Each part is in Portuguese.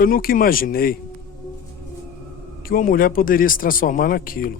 Eu nunca imaginei que uma mulher poderia se transformar naquilo,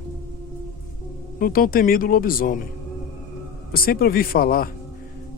no tão temido lobisomem. Eu sempre ouvi falar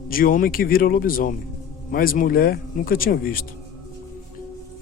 de homem que vira lobisomem, mas mulher nunca tinha visto.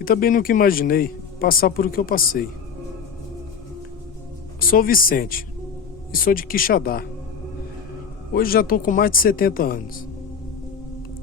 E também nunca imaginei passar por o que eu passei. Eu sou Vicente e sou de Quixadá. Hoje já estou com mais de 70 anos,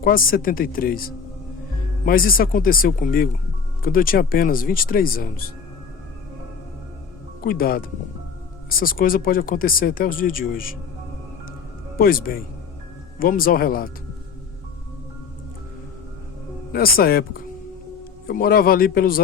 quase 73. Mas isso aconteceu comigo quando eu tinha apenas 23 anos. Cuidado, essas coisas podem acontecer até os dias de hoje. Pois bem, vamos ao relato. Nessa época, eu morava ali pelos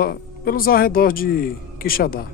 arredores de Quixadá.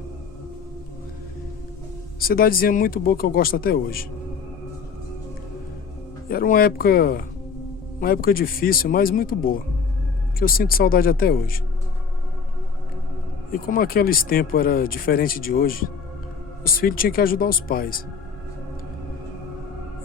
Cidadezinha muito boa que eu gosto até hoje. E era uma época difícil, mas muito boa, que eu sinto saudade até hoje. E como aqueles tempos era diferente de hoje, os filhos tinham que ajudar os pais.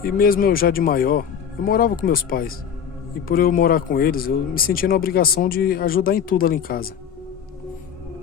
E mesmo eu já de maior, eu morava com meus pais. E por eu morar com eles, eu me sentia na obrigação de ajudar em tudo ali em casa.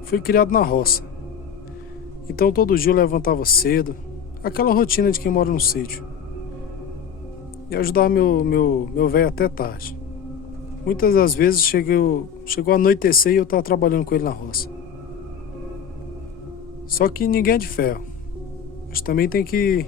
Fui criado na roça. Então todo dia eu levantava cedo, aquela rotina de quem mora no sítio. E ajudava meu velho até tarde. Muitas das vezes chegou a anoitecer e eu estava trabalhando com ele na roça. Só que ninguém é de ferro. Mas também tem que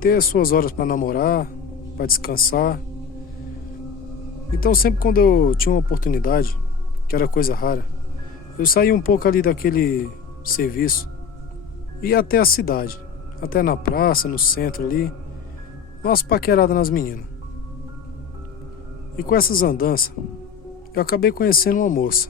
ter as suas horas para namorar, para descansar. Então sempre quando eu tinha uma oportunidade, que era coisa rara, eu saía um pouco ali daquele serviço e ia até a cidade, até na praça, no centro ali, nossa paquerada nas meninas. E com essas andanças, eu acabei conhecendo uma moça,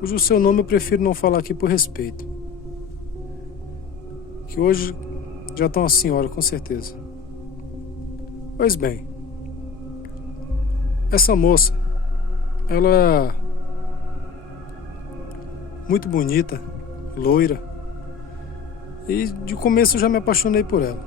cujo seu nome eu prefiro não falar aqui por respeito. Que hoje já está uma senhora, com certeza. Pois bem, essa moça, ela é muito bonita, loira, e de começo eu já me apaixonei por ela.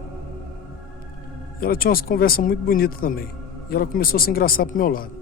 E ela tinha umas conversas muito bonitas também, e ela começou a se engraçar pro meu lado.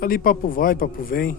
Ali papo vai, papo vem.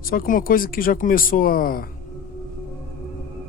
Só que uma coisa que já começou a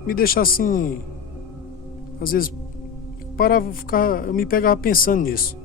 me deixar assim, às vezes eu me pegava pensando nisso.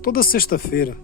Toda sexta-feira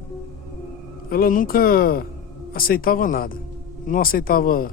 ela nunca aceitava nada. Não aceitava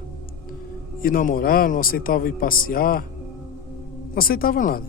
ir namorar, não aceitava ir passear, não aceitava nada.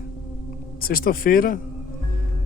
Sexta-feira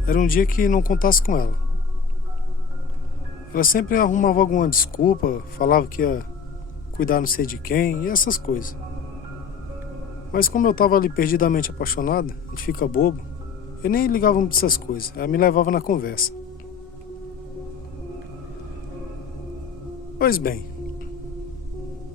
era um dia que não contasse com ela. Ela sempre arrumava alguma desculpa, falava que ia cuidar não sei de quem e essas coisas. Mas como eu estava ali perdidamente apaixonado, a gente fica bobo, eu nem ligava muito dessas coisas, ela me levava na conversa. Pois bem,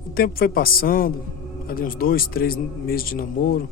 o tempo foi passando, ali uns 2, 3 meses de namoro,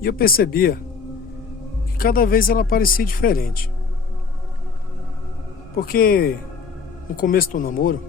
e eu percebia que cada vez ela parecia diferente. Porque no começo do namoro,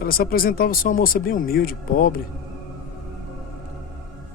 ela se apresentava ser uma moça bem humilde, pobre.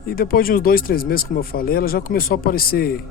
E depois de uns 2, 3 meses, como eu falei, ela já começou a aparecer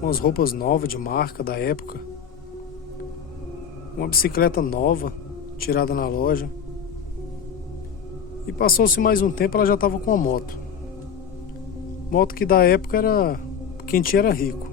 umas roupas novas de marca da época. Uma bicicleta nova, tirada na loja. E passou-se mais um tempo, ela já estava com uma moto. Moto que da época era quem tinha era rico.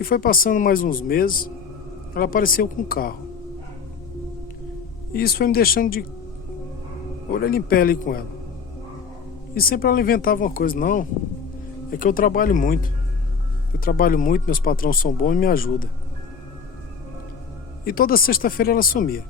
E foi passando mais uns meses, ela apareceu com um carro. E isso foi me deixando de olhar em pé ali com ela. E sempre ela inventava uma coisa, não, é que eu trabalho muito. Eu trabalho muito, meus patrões são bons e me ajudam. E toda sexta-feira ela sumia.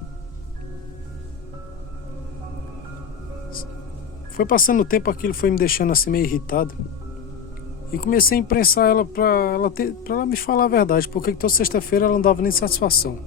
Foi passando o tempo, aquilo foi me deixando assim meio irritado. E comecei a imprensar ela pra ela me falar a verdade, porque toda sexta-feira ela não dava nem satisfação.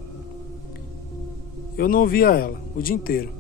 Eu não via ela o dia inteiro.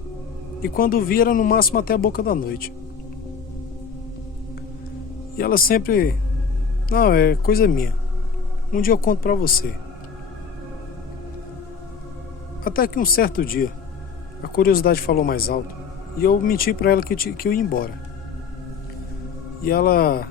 E quando via era no máximo até a boca da noite. E ela sempre, não, é coisa minha. Um dia eu conto pra você. Até que um certo dia, a curiosidade falou mais alto e eu menti pra ela que eu ia embora. E ela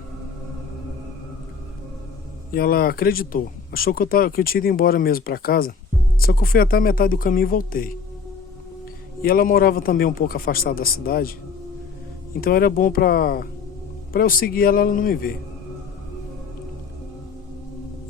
acreditou. Achou que eu tinha ido embora mesmo pra casa Só que eu fui até a metade do caminho e voltei. E ela morava também um pouco afastada da cidade, então era bom pra eu seguir ela não me ver.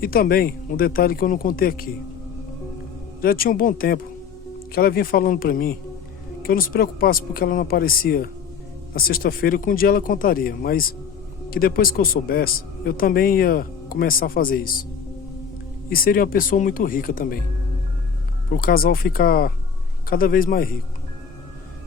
E também, um detalhe que eu não contei aqui. Já tinha um bom tempo que ela vinha falando pra mim que eu não se preocupasse porque ela não aparecia na sexta-feira, que um dia ela contaria, mas que depois que eu soubesse, eu também ia começar a fazer isso. E seria uma pessoa muito rica também, para o casal ficar cada vez mais rico.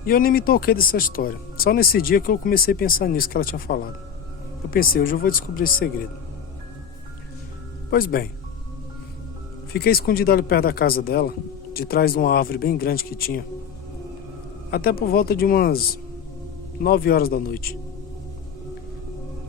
E eu nem me toquei dessa história. Só nesse dia que eu comecei a pensar nisso que ela tinha falado. Eu pensei, hoje eu vou descobrir esse segredo. Pois bem, fiquei escondido ali perto da casa dela, de trás de uma árvore bem grande que tinha, até por volta de umas 9 horas da noite.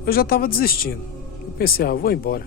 Eu já estava desistindo. Eu pensei, vou embora.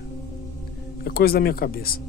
É coisa da minha cabeça.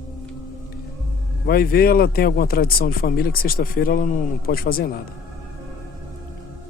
Vai ver, ela tem alguma tradição de família que sexta-feira ela não pode fazer nada.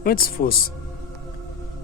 Antes fosse.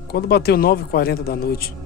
Quando bateu 9h40 da noite,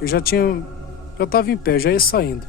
eu já estava em pé, já ia saindo.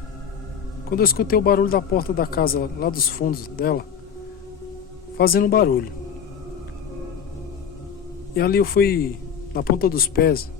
Quando eu escutei o barulho da porta da casa lá dos fundos dela, fazendo barulho. E ali eu fui na ponta dos pés,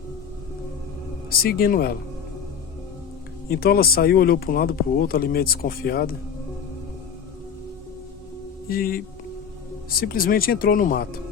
seguindo ela. Então ela saiu, olhou para um lado para o outro, ali meio desconfiada, e simplesmente entrou no mato.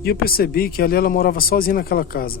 E eu percebi que ali ela morava sozinha naquela casa.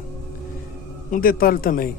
Um detalhe também,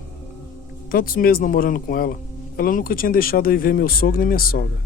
tantos meses namorando com ela nunca tinha deixado eu ir ver meu sogro nem minha sogra.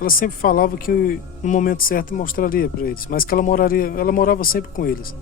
Ela sempre falava que no momento certo mostraria para eles, mas que ela morava sempre com eles.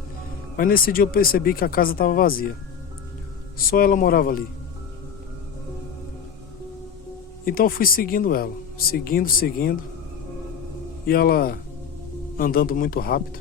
Mas nesse dia eu percebi que a casa estava vazia. Só ela morava ali. Então eu fui seguindo ela, seguindo, e ela andando muito rápido.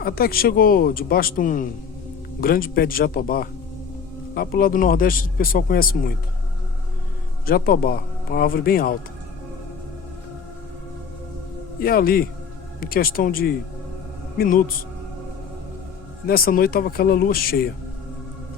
Até que chegou debaixo de um grande pé de jatobá. Lá pro lado do Nordeste o pessoal conhece muito. Jatobá, uma árvore bem alta. E ali, em questão de minutos, nessa noite estava aquela lua cheia.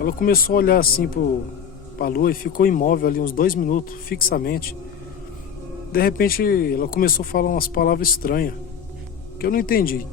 Ela começou a olhar assim para a lua e ficou imóvel ali uns 2 minutos, fixamente. De repente ela começou a falar umas palavras estranhas, que eu não entendi.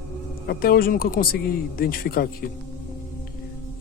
Até hoje eu nunca consegui identificar aquilo.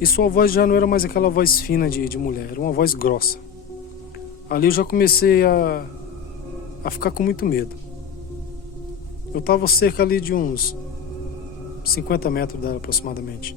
E sua voz já não era mais aquela voz fina de mulher, era uma voz grossa. Ali eu já comecei a ficar com muito medo. Eu estava cerca ali de uns 50 metros dela aproximadamente.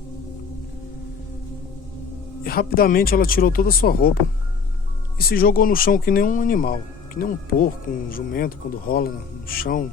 E rapidamente ela tirou toda a sua roupa e se jogou no chão que nem um animal, que nem um porco, um jumento quando rola no chão.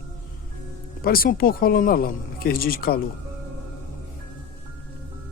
Parecia um porco rolando na lama, naqueles dias de calor.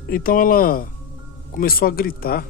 Então ela começou a gritar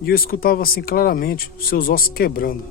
e eu escutava assim claramente os seus ossos quebrando.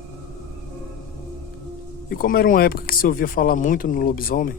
E como era uma época que se ouvia falar muito no lobisomem,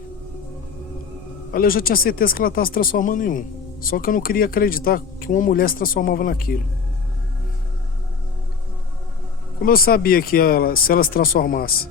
ali eu já tinha certeza que ela estava se transformando em um. Só que eu não queria acreditar que uma mulher se transformava naquilo. Como eu sabia que se ela se transformasse,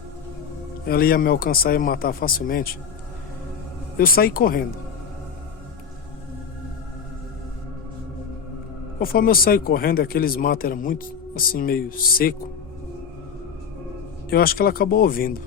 ela ia me alcançar e me matar facilmente, eu saí correndo. Conforme eu saí correndo, aqueles matos eram muito, assim, meio seco. Eu acho que ela acabou ouvindo.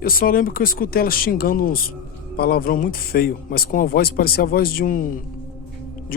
Eu só lembro que eu escutei ela xingando uns palavrão muito feio, mas com a voz, parecia a voz de um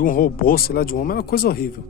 robô, sei lá, de um homem, era uma coisa horrível.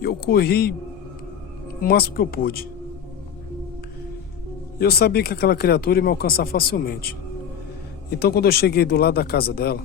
E eu corri o máximo que eu pude. Eu sabia que aquela criatura ia me alcançar facilmente. Então quando eu cheguei do lado da casa dela,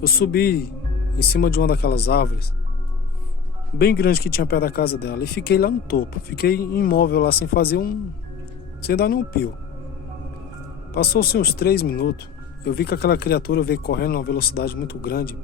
eu subi em cima de uma daquelas árvores bem grande que tinha perto da casa dela e fiquei lá no topo. Fiquei imóvel lá sem dar nenhum pio. Passou-se uns 3 minutos, eu vi que aquela criatura veio correndo numa velocidade muito grande,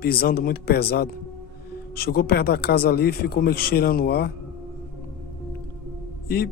pisando muito pesado. Chegou perto da casa ali, ficou meio que cheirando o ar e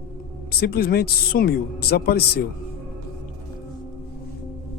simplesmente sumiu, desapareceu.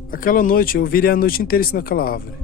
Aquela noite eu virei a noite inteira naquela árvore.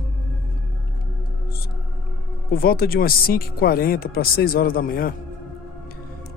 Por volta de umas 5h40 para 6 horas da manhã,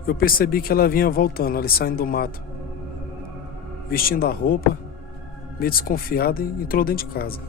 eu percebi que ela vinha voltando, ali saindo do mato, vestindo a roupa, meio desconfiada, e entrou dentro de casa.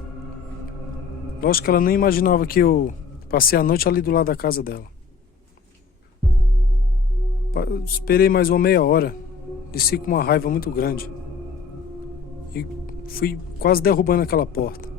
Lógico que ela nem imaginava que eu passei a noite ali do lado da casa dela. Esperei mais uma meia hora, desci com uma raiva muito grande e fui quase derrubando aquela porta.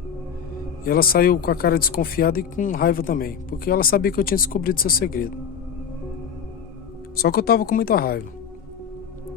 E ela saiu com a cara desconfiada e com raiva também, porque ela sabia que eu tinha descobrido seu segredo. Só que eu tava com muita raiva.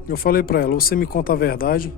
Eu falei pra ela: ou você me conta a verdade,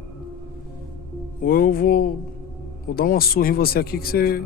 ou eu vou dar uma surra em você aqui que você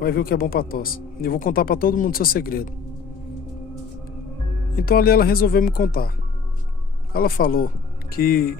vai ver o que é bom pra tosse. E eu vou contar pra todo mundo seu segredo. Então ali ela resolveu me contar. Ela falou que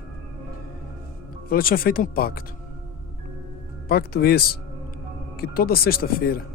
ela tinha feito um pacto. Pacto esse que toda sexta-feira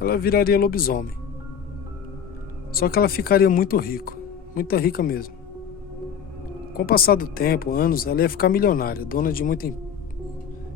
ela viraria lobisomem. Só que ela ficaria muito rica mesmo. Com o passar do tempo, anos, ela ia ficar milionária, dona de muita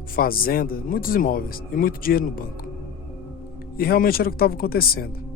fazenda, muitos imóveis e muito dinheiro no banco. E realmente era o que estava acontecendo.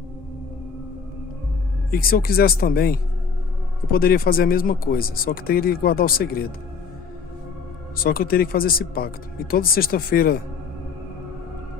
E que se eu quisesse também, eu poderia fazer a mesma coisa, só que teria que guardar o segredo. Só que eu teria que fazer esse pacto. E toda sexta-feira,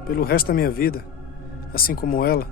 pelo resto da minha vida, assim como ela,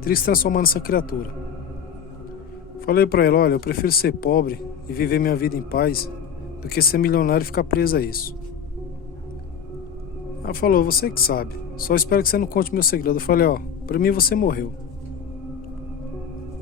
teria que se transformar nessa criatura. Falei pra ela: olha, eu prefiro ser pobre e viver minha vida em paz do que ser milionário e ficar presa a isso. Ela falou: você que sabe, só espero que você não conte meu segredo. Eu falei: ó, pra mim você morreu.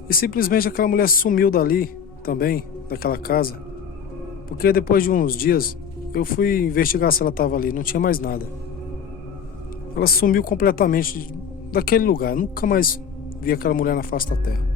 E simplesmente aquela mulher sumiu dali também, daquela casa, porque depois de uns dias eu fui investigar se ela estava ali, não tinha mais nada. Ela sumiu completamente daquele lugar, nunca mais vi aquela mulher na face da terra.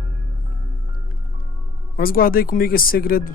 Mas guardei comigo esse segredo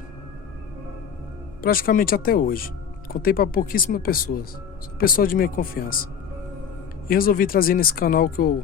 praticamente até hoje. Contei para pouquíssimas pessoas, só pessoas de minha confiança. E resolvi trazer nesse canal que eu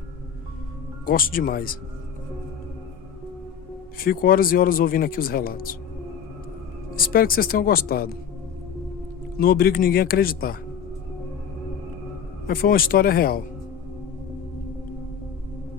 gosto demais. Fico horas e horas ouvindo aqui os relatos. Espero que vocês tenham gostado. Não obrigo ninguém a acreditar. Mas foi uma história real.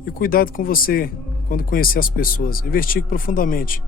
E cuidado com você quando conhecer as pessoas. Investigue profundamente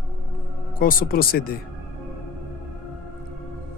qual é o seu proceder.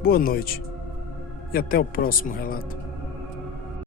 Boa noite e até o próximo relato.